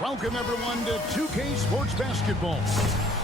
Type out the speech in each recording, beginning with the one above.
Welcome, everyone, to 2K Sports Basketball.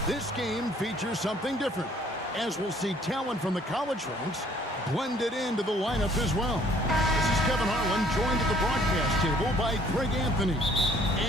This game features something different, as we'll see talent from the college ranks blended into the lineup as well. This is Kevin Harlan, joined at the broadcast table by Craig Anthony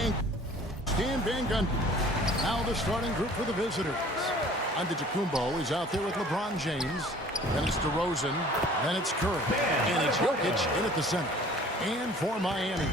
and Stan Van Gundy. Now the starting group for the visitors. Antetokounmpo is out there with LeBron James. Then it's DeRozan. Then it's Curry. And it's Jokic in at the center. And for Miami,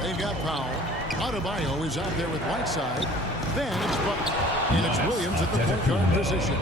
they've got Powell. Adebayo is out there with Whiteside. Then it's Butler. And it's Williams at the point guard position.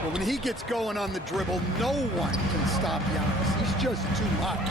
Well, when he gets going on the dribble, no one can stop Giannis. He's just too much.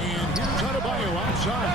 And here's Adebayo outside.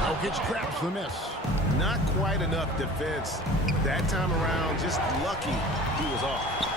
Jokic grabs the miss. Not quite enough defense. That time around, just lucky he was off.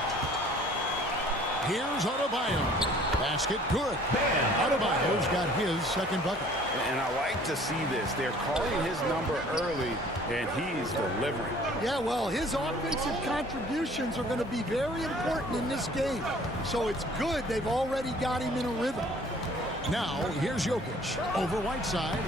Here's Adebayo. Basket good. Adebayo's got his second bucket. And I like to see this. They're calling his number early, and he's delivering. Yeah, well, his offensive contributions are going to be very important in this game. So it's good they've already got him in a rhythm. Now, here's Jokic over Whiteside.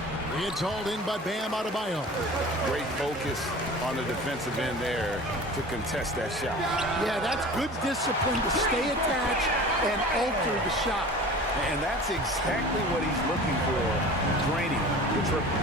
It's hauled in by Bam Adebayo. Great focus on the defensive end there to contest that shot. Yeah, that's good discipline to stay attached and alter the shot. And that's exactly what he's looking for, draining the triple.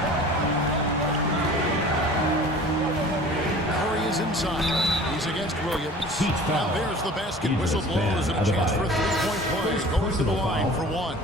Curry is inside. He's against Williams. Now there's the basket. Whistle blows and a chance for a three-point play. Going to the line for one.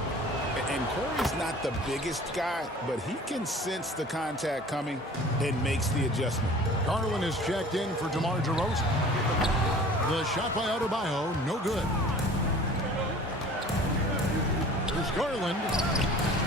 And Corey's not the biggest guy, but he can sense the contact coming and makes the adjustment. Garland is checked in for DeMar DeRozan. The shot by Adebayo, no good. Here's Garland.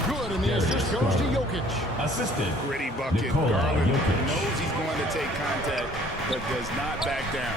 Good, and the assist goes to Jokic. Assisted. Gritty bucket. Garland knows he's going to take contact, but does not back down.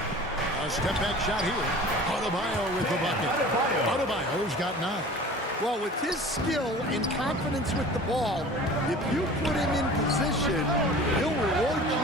A step-back shot here. Adebayo with the bucket. Adebayo's got 9. Well, with his skill and confidence with the ball, if you put him in position, he'll reward you.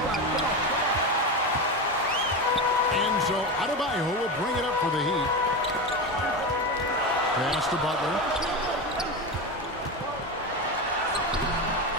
And so Adebayo will bring it up for the Heat. Pass to Butler.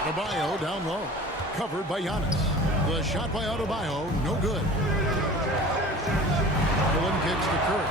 Adebayo down low. Covered by Giannis. The shot by Adebayo, no good. Garland kicks to Curry.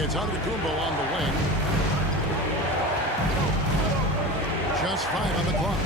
It's Antetokounmpo on the wing. Just 5 on the clock.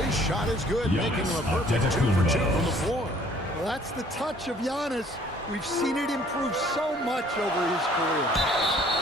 His shot is good, making him a perfect 2 for 2 from the floor. Well, that's the touch of Giannis. We've seen it improve so much over his career.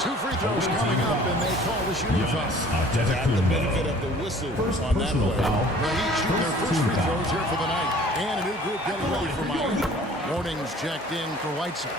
2 free throws coming up, and they call the shooting foul. Have the benefit of the whistle on that play. The Heat shoot their first free throws here for the night. And a new group getting ready for Miami. Warnings checked in for Whiteside.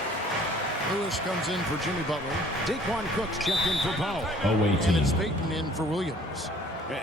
Lewis comes in for Jimmy Butler. Daquan Cook's checked in for Powell. And it's Payton in for Williams.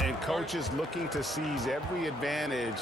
And coach is looking to seize every advantage,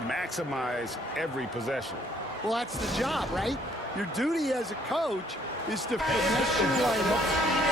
maximize every possession. Well, that's the job, right? Your duty as a coach is to finesse your lineup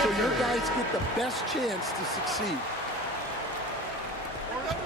so your guys get the best chance to succeed.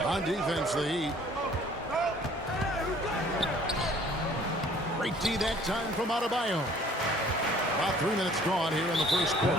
On defense, the Heat. Great D that time from Adebayo. About 3 minutes gone here in the first quarter.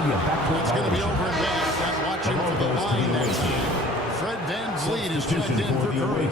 It's going to be over and done. Not watching for the line that time. Fred Van Vliet is checked in for Curry.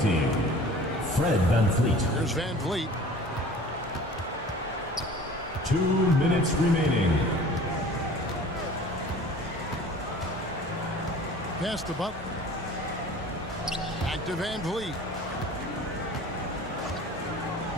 Fred Van Vliet. Here's Van Vliet. 2 minutes remaining. Pass to Butler. Back to Van Vliet.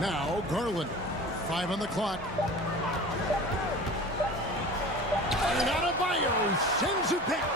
Now Garland. 5 on the clock. And Adebayo sends it back.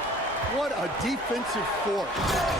What a defensive force.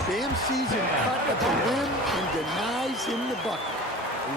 Bam sees him cut at the rim and denies him the bucket.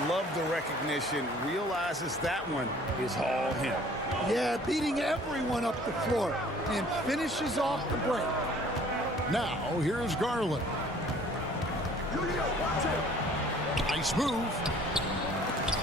Love the recognition. Realizes that one is all him. Yeah, beating everyone up the floor and finishes off the break. Now, here's Garland. Nice move.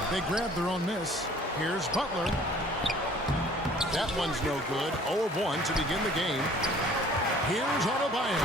They grab their own miss. Here's Butler. That one's no good. 0 of 1 to begin the game. Here's Adebayo.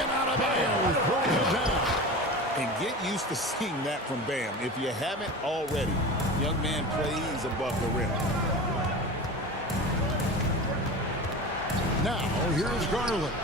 And Adebayo throws it down. And get used to seeing that from Bam. If you haven't already, young man plays above the rim. Now, here's Garland.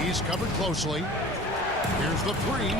He's covered closely. Here's the three.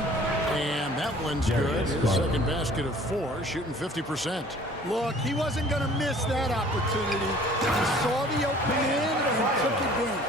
And that one's good. His second basket of 4, shooting 50%. Look, he wasn't going to miss that opportunity. He saw the open in and took advantage.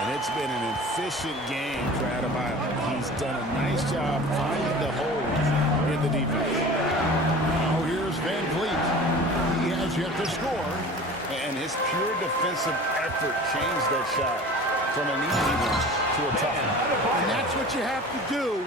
And it's been an efficient game for Adebayo. He's done a nice job finding the holes in the defense. Now here's Van Vliet. He has yet to score. And his pure defensive effort changed that shot from an easy one to a tough one. And that's what you have to do.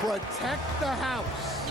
Protect the house.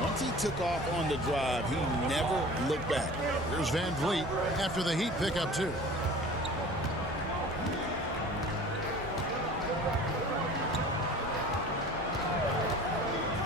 Once he took off on the drive, he never looked back. Here's Van Vliet after the Heat pick up 2.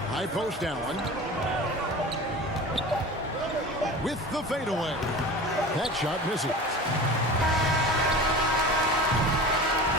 High post Allen. With the fadeaway. That shot misses.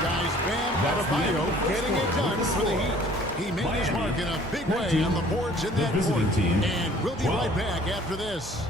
Guys, Bam Adebayo getting it done for the Heat. He made his mark in a big way on the boards in that quarter. And we'll be right back after this.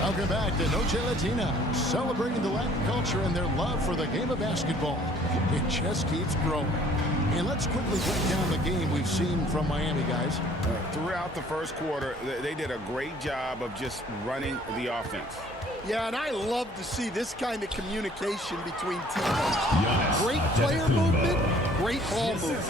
Welcome back to Noche Latina, celebrating the Latin culture and their love for the game of basketball. It just keeps growing. And let's quickly break down the game we've seen from Miami, guys. Throughout the first quarter, they did a great job of just running the offense. Yeah, and I love to see this kind of communication between teammates. Great player movement, great ball movement.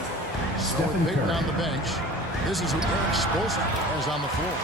Stephen Payton on the bench. This is who Eric Spoelstra has on the floor.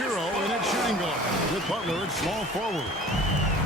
Hero in at shooting guard with Butler at small forward.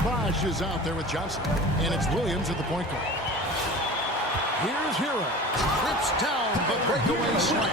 Bosh is out there with Johnson, and it's Williams at the point guard. Here's Hero. Trips down the breakaway slam.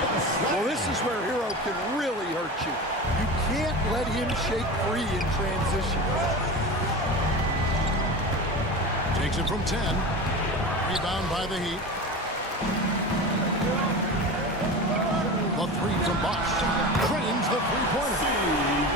Well, this is where Hero can really hurt you. You can't let him shake free in transition. Takes it from 10. Rebound by the Heat. The three from Bosh. Trains the three-pointer.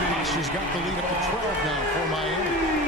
Bosh has got the lead up to 12 now for Miami.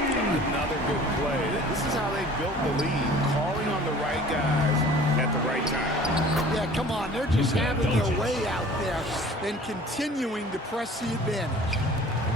Another good play. This is how they built the lead, calling on the right guys at the right time. Yeah, come on. They're just having their way out there and continuing to press the advantage.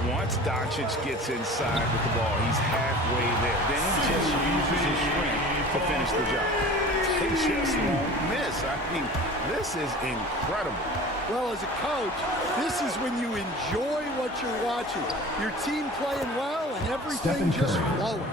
Once Doncic gets inside with the ball, he's halfway there. Then he just uses his strength to finish the job. They just won't miss. I mean, this is incredible. Well, as a coach, this is when you enjoy what you're watching. Your team playing well and everything just flowing.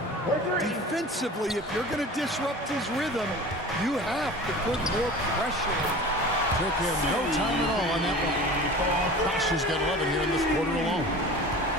Defensively, if you're going to disrupt his rhythm, you have to put more pressure on him. Took him no time at all on that one. Bosh has got 11 here in this quarter alone.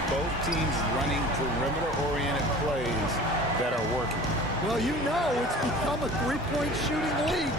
Both teams running perimeter-oriented plays that are working. Well, you know it's become a three-point shooting league.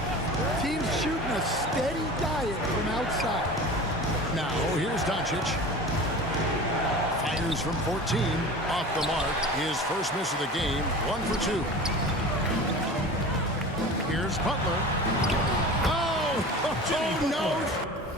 Teams shooting a steady diet from outside. Now, here's Doncic. Fires from 14. Off the mark. His first miss of the game. 1 for 2. Here's Butler. Oh, no.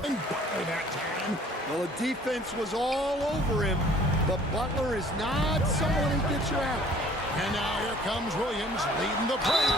And Butler that time. Well, the defense was all over him, but Butler is not someone who gets you out. And now here comes Williams leading the break.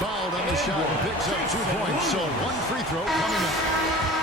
Fouled on the shot and picks up 2 points. So 1 free throw coming up.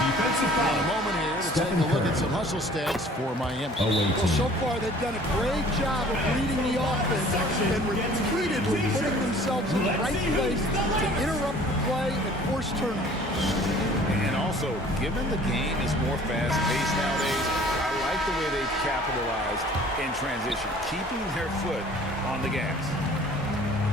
Defensive In foul. a moment here to take a look at some hustle stats for Miami. Well, so far they've done a great job of leading the offense and repeatedly putting themselves in the right place to interrupt the play and force turnovers. And also, given the game is more fast-paced nowadays, I like the way they've capitalized in transition, keeping their foot on the gas.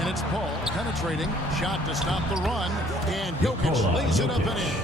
And it's Paul penetrating. Shot to stop the run. And Jokic lays it up and in.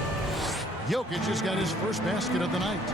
Jokic has got his first basket of the night.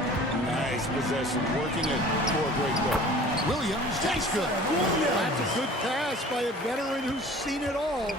Nice possession, working it for a great look. Williams takes good. That's a good pass by a veteran who's seen it all.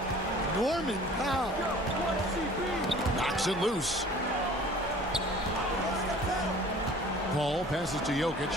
Norman Powell. Knocks it loose. Paul passes to Jokic.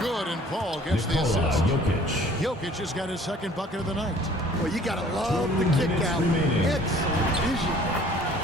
Good, and Paul gets the Nikola assist. Jokic. Jokic has got his second bucket of the night. Well, you got to love the kick out. Excellent vision.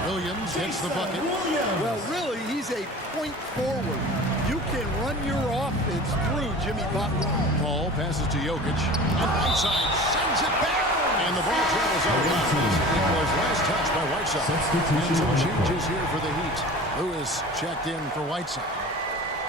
Williams gets the bucket. Well, really, he's a point forward. You can run your offense through Jimmy Butler. Paul passes to Jokic. And Whiteside sends it back. And the ball travels out of bounds. It was last touched by Whiteside. And some changes here for the Heat. Lewis checked in for Whiteside.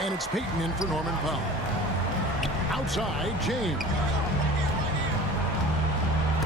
And it's Payton in for Norman Powell. Outside, James.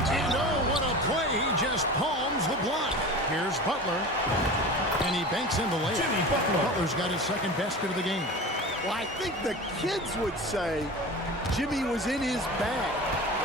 And oh, what a play. He just palms the block. Here's Butler. And he banks in the layup. Butler's got his second basket of the game. Well, I think the kids would say Jimmy was in his bag,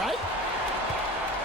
right?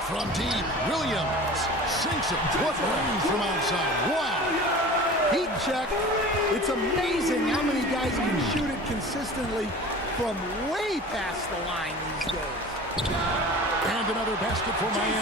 From deep, Williams sinks it. What range from outside. Wow. Heat check. It's amazing how many guys can shoot it consistently from way past the line these days. And another basket for Miami.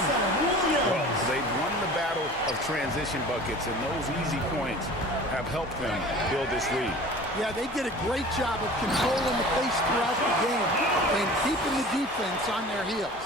Well, they've won the battle of transition buckets, and those easy points have helped them build this lead. Yeah, they did a great job of controlling the pace throughout the game and keeping the defense on their heels.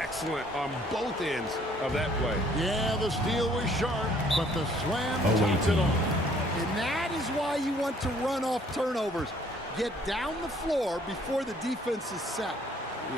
Excellent on both ends of that play. Yeah, the steal was sharp, but the slam tops it off. And that is why you want to run off turnovers. Get down the floor before the defense is set.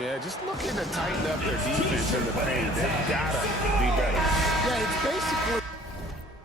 Yeah, just looking to tighten up their defense in the paint. They've got to be better. Yeah, it's basically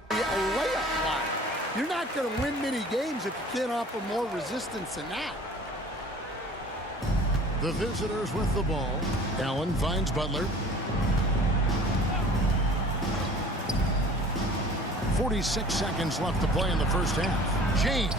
a layup line. You're not going to win many games if you can't offer more resistance than that. The visitors with the ball. Allen finds Butler. 46 seconds left to play in the first half. James.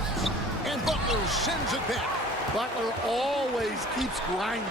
And Butler sends it back. Butler always keeps grinding.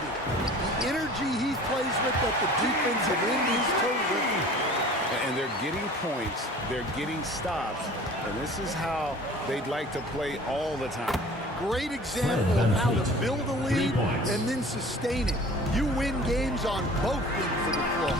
The energy he plays with at the defensive end is terrific. And they're getting points. They're getting stops. And this is how they'd like to play all the time. Great example of how to build a lead and then sustain it. You win games on both ends of the floor.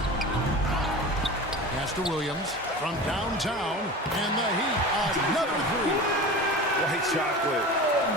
Pass to Williams from downtown. And the Heat, another three. White chocolate.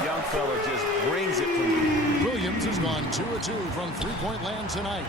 Young fella just brings it from you. Williams has gone 2 of 2 from three-point land tonight.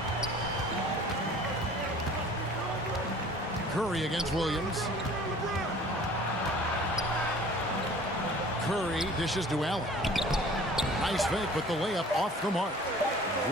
Curry against Williams. Curry dishes to Allen. Nice fake, but the layup off the mark.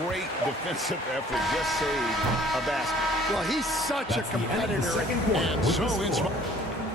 Great defensive effort. Just saved a basket. Well, he's such a competitor. And so it's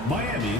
Miami,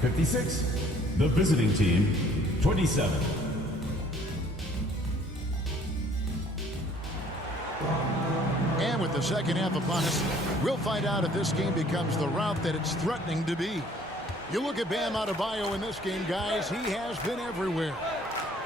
56. The visiting team, 27. And with the second half upon us, we'll find out if this game becomes the route that it's threatening to be. You look at Bam Adebayo in this game, guys. He has been everywhere.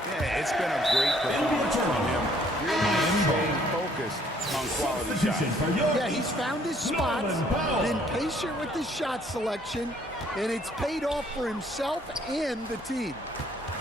Yeah, it's been a great performance from him. Really staying focused on quality shots. Yeah, he's found his spots, been patient with his shot selection, and it's paid off for himself and the team.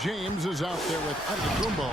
James is out there with Antetokounmpo,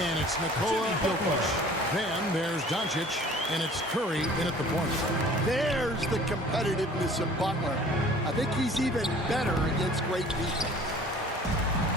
and it's Nikola Jokic. Then there's Doncic, and it's Curry in at the point. There's the competitiveness of Butler. I think he's even better against great defense.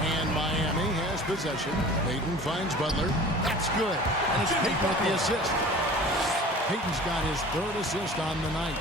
And Miami has possession. Payton finds Butler. That's good. And it's Payton with the assist. Payton's got his third assist on the night.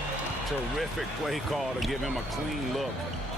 Terrific play call to give him a clean look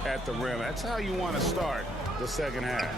at the rim. That's how you want to start the second half.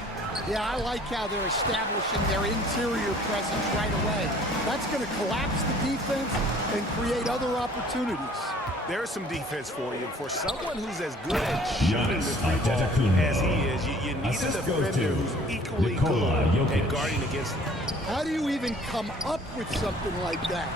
Yeah, I like how they're establishing their interior presence right away. That's going to collapse the defense and create other opportunities. There's some defense for you. For someone who's as good at shooting the free ball as he is, you need a defender who's equally good at guarding against him. How do you even come up with something like that?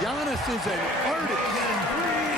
Giannis is an artist.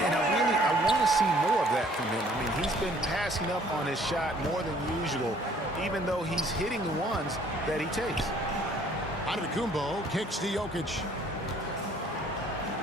And I want to see more of that from him. I mean, he's been passing up on his shot more than usual, even though he's hitting the ones that he takes. Antetokounmpo kicks to Jokic.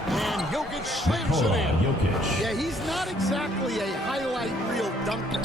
And Jokic slams it in. Yeah, he's not exactly a highlight reel dunker,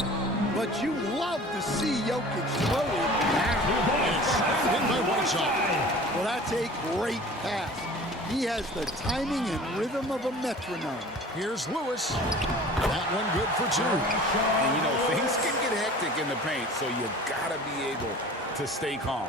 but you love to see Jokic throw it. And it's slammed in by Whiteside. Well, that's a great pass. He has the timing and rhythm of a metronome. Here's Lewis. That one good for two. And, you know, things can get hectic in the paint, so you got to be able to stay calm.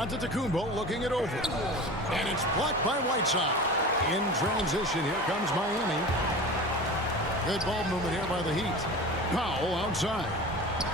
Antetokounmpo looking it over. And it's blocked by Whiteside. In transition, here comes Miami. Good ball movement here by the Heat. Powell outside.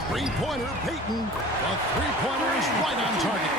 Three-pointer, Payton. The three-pointer is right on target.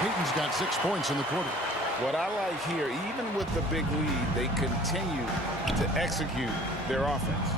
Payton's got 6 points in the quarter. What I like here, even with the big lead, they continue to execute their offense.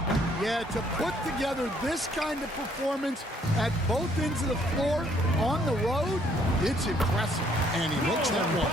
Yeah, to put together this kind of performance at both ends of the floor on the road, it's impressive. And he makes that one.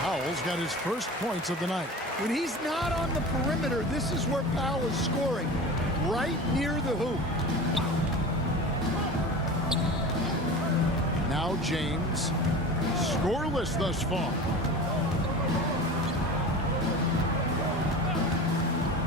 Powell's got his first points of the night. When he's not on the perimeter, this is where Powell is scoring, right near the hoop. Now James, scoreless thus far.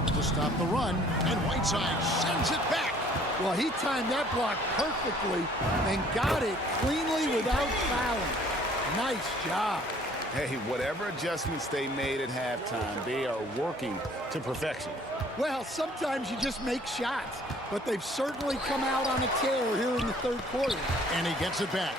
To stop the run, and Whiteside sends it back. Well, he timed that block perfectly and got it cleanly without fouling. Nice job. Hey, whatever adjustments they made at halftime, they are working to perfection. Well, sometimes you just make shots, but they've certainly come out on a tear here in the third quarter. And he gets it back.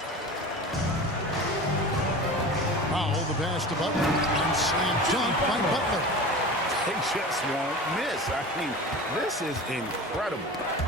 Powell, the pass to Butler, and slam dunk by Butler. They just won't miss. I mean, this is incredible.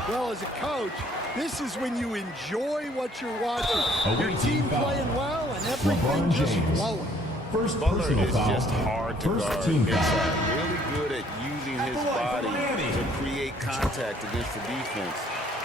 Well, as a coach, this is when you enjoy what you're watching. Your team playing well and everything just flowing. First Butler personal is foul. just hard to First guard. team It's foul. really good at using his body to create contact against the defense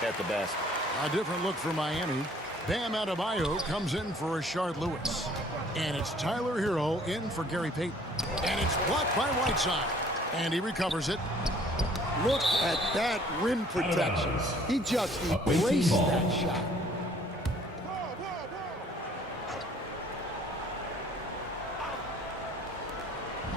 at the basket. A different look for Miami. Bam Adebayo comes in for Rashard Lewis. And it's Tyler Hero in for Gary Payton. And it's blocked by Whiteside. And he recovers it. Look at that rim protection. He just embraced that shot.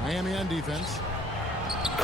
Miami on defense.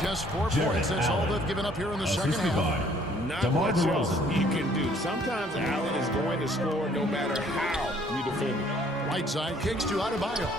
Just 4 points. That's all they've given up here in the second half. Not much else you can do. Sometimes Allen is going to score no matter how you defend him. Whiteside kicks to Adebayo.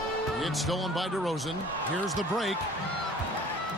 It's stolen by DeRozan. Here's the break.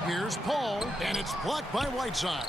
Here's Paul, and it's blocked by Whiteside.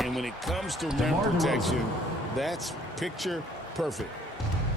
And when it comes to rim protection, that's picture perfect.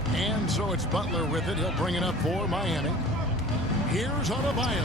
And so it's Butler with it. He'll bring it up for Miami. Here's Adebayo.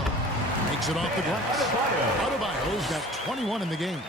Makes it off the glass. Adebayo's got 21 in the game.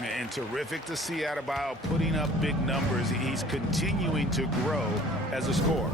And terrific to see Adebayo putting up big numbers. He's continuing to grow as a scorer.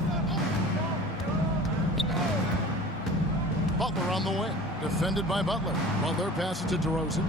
Butler on the wing. Defended by Butler. Butler passes to DeRozan.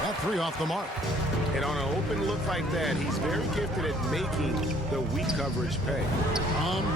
That three off the mark. And on an open look like that, he's very gifted at making the weak coverage pay.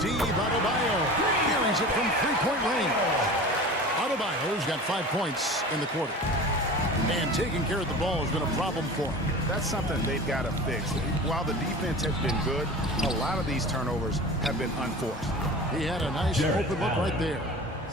Deep, Adebayo carries it from three-point range. Adebayo's got 5 points in the quarter. And taking care of the ball has been a problem for him. That's something they've got to fix. While the defense has been good, a lot of these turnovers have been unforced. He had a nice open look right there.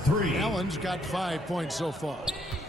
3. Allen's got 5 points so far.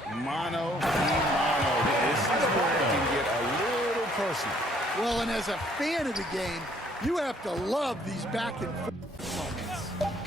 Mano a mano. This is where it can get a little personal. Well, and as a fan of the game, you have to love these back and forth moments.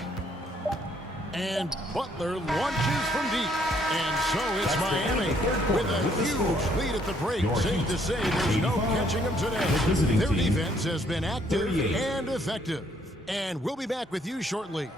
And Butler launches from deep. And so it's Miami with a huge lead at the break. Safe to say there's no catching them today. Their defense has been active and effective. And we'll be back with you shortly.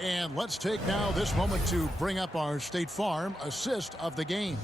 And let's take now this moment to bring up our State Farm assist of the game.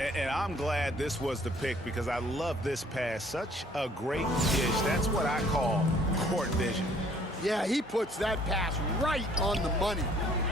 And I'm glad this was the pick because I love this pass. Such a great dish. That's what I call court vision. Yeah, he puts that pass right on the money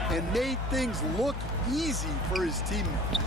and made things look easy for his teammates.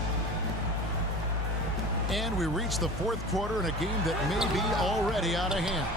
And we reach the fourth quarter in a game that may be already out of hand.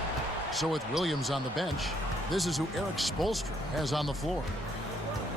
So with Williams on the bench, this is who Eric Spoelstra has on the floor.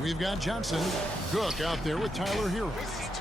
We've got Johnson, Cook out there with Tyler Hero.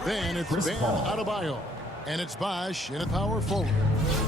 Then it's Bam Adebayo. And it's Bosh in a power forward.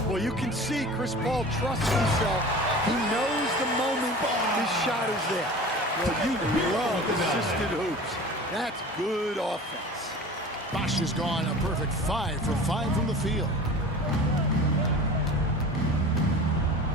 Well, you can see Chris Paul trusts himself. He knows the moment his shot is there. Well, you love assisted hoops. That's good offense. Bosh has gone a perfect 5 for 5 from the field.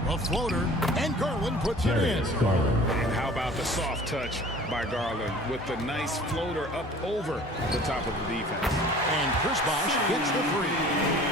A floater, and Garland puts it in. Garland. And how about the soft touch by Garland with the nice floater up over the top of the defense. And Chris Bosh gets the three.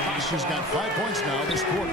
Bosh has got 5 points now this quarter.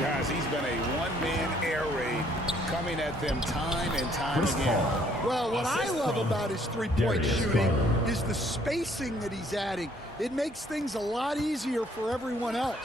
Guys, he's been a one-man air raid coming at them time and time again. Well, what I love about his three-point shooting is the spacing that he's adding. It makes things a lot easier for everyone else.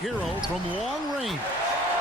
Hero from long range.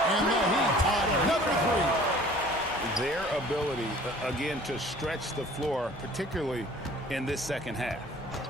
And the Heat on another three. Their ability, again, to stretch the floor, particularly in this second half.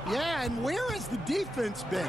Yeah, and where has the defense been?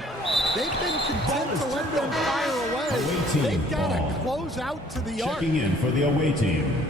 They've been content to let them fire away. They've got to close out to the arc. Checking in for the away team,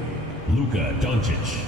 Luka Doncic.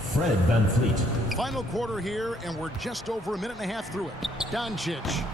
Fred VanVleet. Final quarter here, and we're just over a minute and a half through it. Doncic.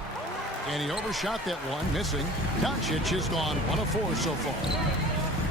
And he overshot that one, missing. Doncic has gone 1 of 4 so far.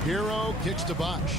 Hero kicks to Bosh.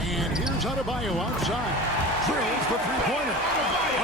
And here's Adebayo outside. Drills the three-pointer.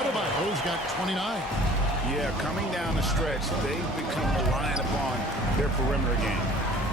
Adebayo's got 29. Yeah, coming down the stretch, they've become reliant upon their perimeter game.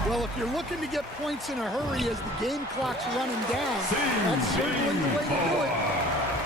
Well, if you're looking to get points in a hurry as the game clock's running down, that's certainly the way to do it.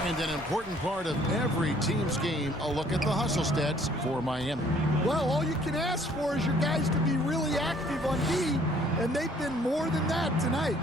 And an important part of every team's game, a look at the hustle stats for Miami. Well, all you can ask for is your guys to be really active on D, and they've been more than that tonight.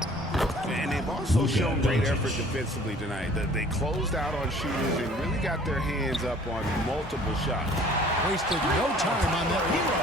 And they've also shown great effort defensively tonight. They closed out on shooters and really got their hands up on multiple shots. Wasted no time on that Hero.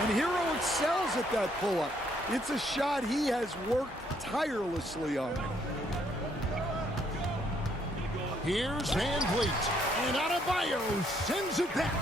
And Hero excels at that pull-up. It's a shot he has worked tirelessly on. Here's VanVleet. And Adebayo sends it back.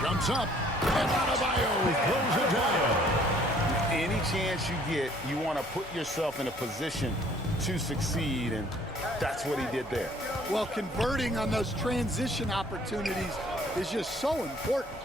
Jumps up. And Adebayo throws it down. Any chance you get, you want to put yourself in a position to succeed, and that's what he did there. Well, converting on those transition opportunities is just so important.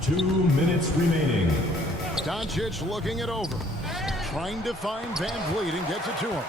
2 minutes remaining. Doncic looking it over. Trying to find VanVleet and gets it to him.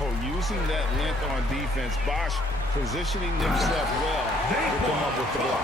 Oh, using that length on defense, Bosh positioning themselves well to come up with the block.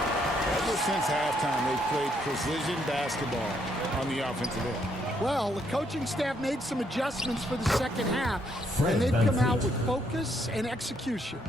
Ever since halftime, they've played precision basketball on the offensive end. Well, the coaching staff made some adjustments for the second half, and they've come out with focus and execution.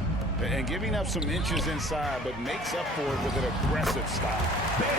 And giving up some inches inside, but makes up for it with an aggressive style.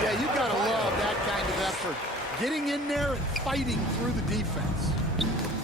Yeah, you got to love that kind of effort. Getting in there and fighting through the defense.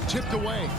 Tipped away.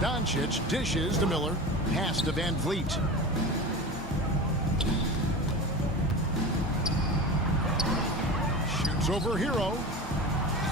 Doncic dishes to Miller. Pass to VanVleet. Shoots over Hero.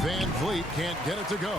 VanVleet can't get it to go.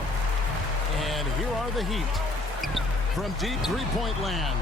And here are the Heat. From deep three-point land.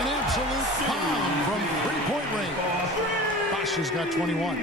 An absolute bomb from three-point range. Bosh has got 21.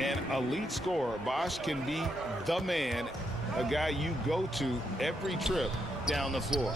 An elite scorer. Bosh can be the man, a guy you go to every trip down the floor.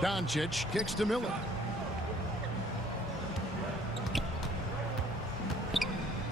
Doncic kicks to Miller.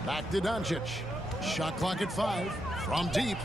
Back to Doncic. Shot clock at 5. From deep.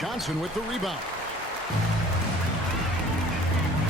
Johnson with the rebound.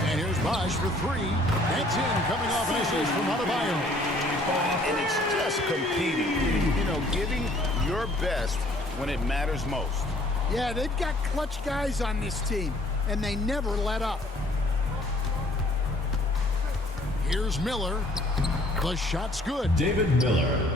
And here's Bosh for 3. That's in, coming off an assist from Adebayo. And it's just competing. You know, giving your best when it matters most. Yeah, they've got clutch guys on this team, and they never let up. Here's Miller. The shot's good. David Miller.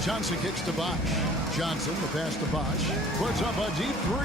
Johnson kicks to Bosh. Johnson, the pass to Bosh. Puts up a deep 3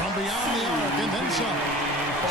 from beyond the arc and then some.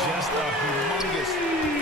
Just a humongous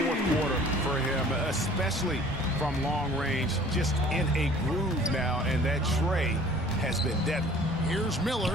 fourth quarter for him, especially from long range. Just in a groove now, and that tray has been deadly. Here's Miller.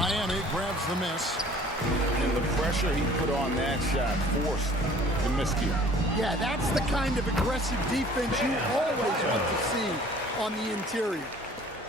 Miami grabs the miss. And the pressure he put on that shot forced the miscue. Yeah, that's the kind of aggressive defense you always want to see on the interior.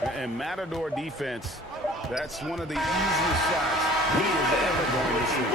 And Matador defense, that's one of the easiest shots he is ever going to see.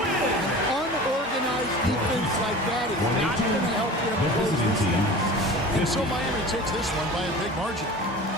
Unorganized defense like that is not going to help them The close visiting this team. out. And so Miami takes this one by a big margin.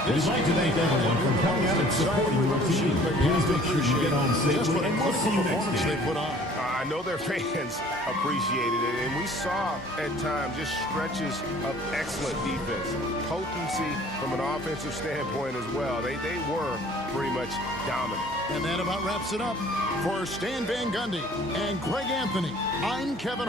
We'd like to thank everyone for coming out and excited with their team, but Please make sure you get home just safely, what a and we'll see you critical next performance they game. put on. I know their fans appreciated it, and we saw at times just stretches of excellent defense. Potency from an offensive standpoint as well. They were pretty much dominant. And that about wraps it up. For Stan Van Gundy and Greg Anthony, I'm Kevin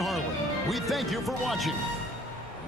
Harlan. We thank you for watching.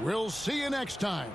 We'll see you next time.